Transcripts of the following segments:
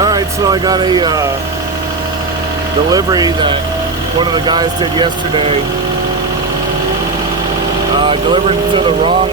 Alright, so I got a delivery that one of the guys did yesterday. Delivered to the wrong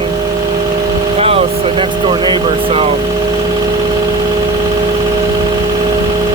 house, the next door neighbor, so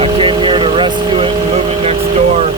I came here to rescue it and move it next door.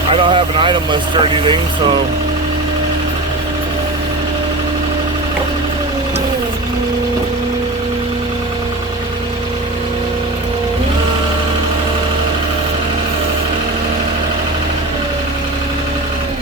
I don't have an item list or anything, so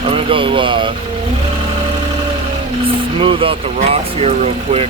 I'm gonna go smooth out the rocks here real quick.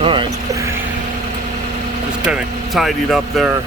Alright, just kind of tidied up there.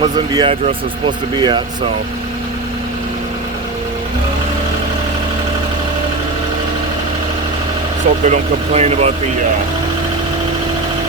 Wasn't the address I was supposed to be at, so. Just hope they don't complain about the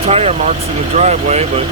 tire marks in the driveway, but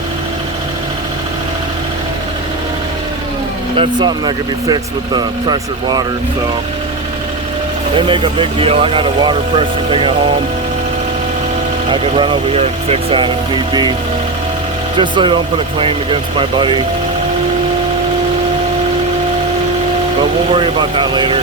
that's something that could be fixed with the pressured water, so. They make a big deal. I got a water pressure thing at home. I could run over here and fix that if need be. Just so they don't put a claim against my buddy. But we'll worry about that later.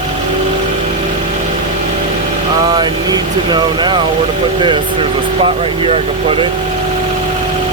I need to know now where to put this. There's a spot right here I can put it.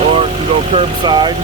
Or I can go curbside.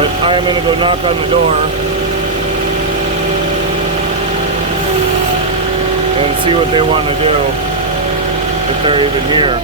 But I am going to go knock on the door and see what they want to do. If they're even here.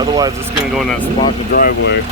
Otherwise it's gonna go in that spot in the driveway.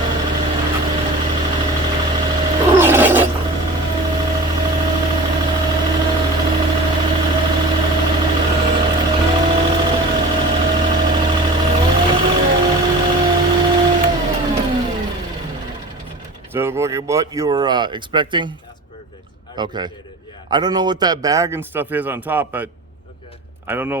Does it look like what you were expecting? That's perfect. I Okay. appreciate it. Yeah. I don't know what that bag and stuff is on top, but Okay. I don't know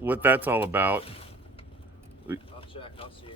what that's all about. I'll check. I'll see.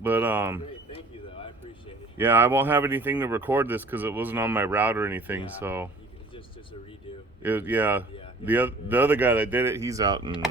But Great. Thank you, though. I appreciate it. yeah, I won't have anything to record this because it wasn't on my route or anything. Yeah, So just a redo. yeah. The other guy that did it, he's out in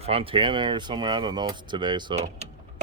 Fontana or somewhere. I don't know today. So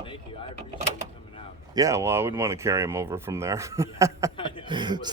thank you. I appreciate you coming out. yeah, well, I wouldn't want to carry him over from there. Yeah, I know.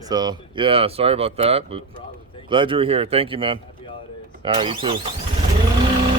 So yeah, sorry about that. But No problem. Thank glad you were here. Thank you, man. Happy holidays. All right, you too.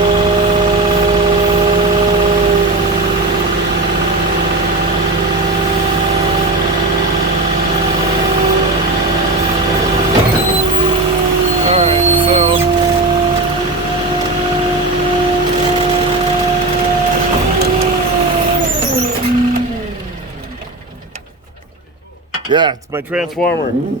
Yeah, it's my transformer.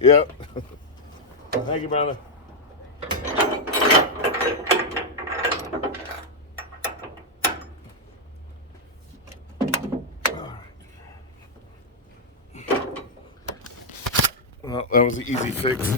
Yep. Thank you, brother. Well, that was an easy fix.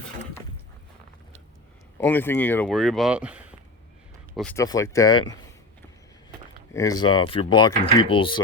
Only thing you got to worry about with stuff like that is if you're blocking people's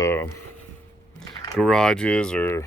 garages or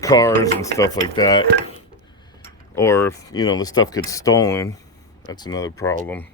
cars and stuff like that, or if the stuff gets stolen, that's another problem.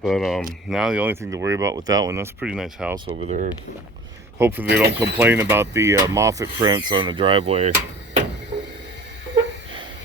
But now the only thing to worry about with that one, that's a pretty nice house over there. Hopefully they don't complain about the Moffett prints on the driveway.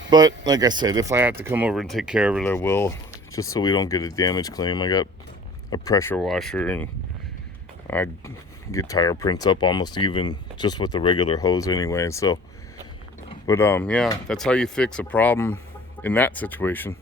But like I said, if I have to come over and take care of it, I will, just so we don't get a damage claim. I got a pressure washer and I get tire prints up almost even just with the regular hose anyway. So but yeah, that's how you fix a problem in that situation.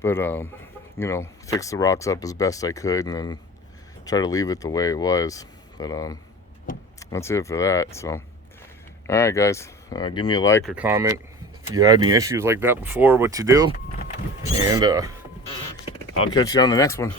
But fix the rocks up as best I could and then try to leave it the way it was. But that's it for that. So all right, guys, give me a like or comment if you had any issues like that before, what you do, and I'll catch you on the next one.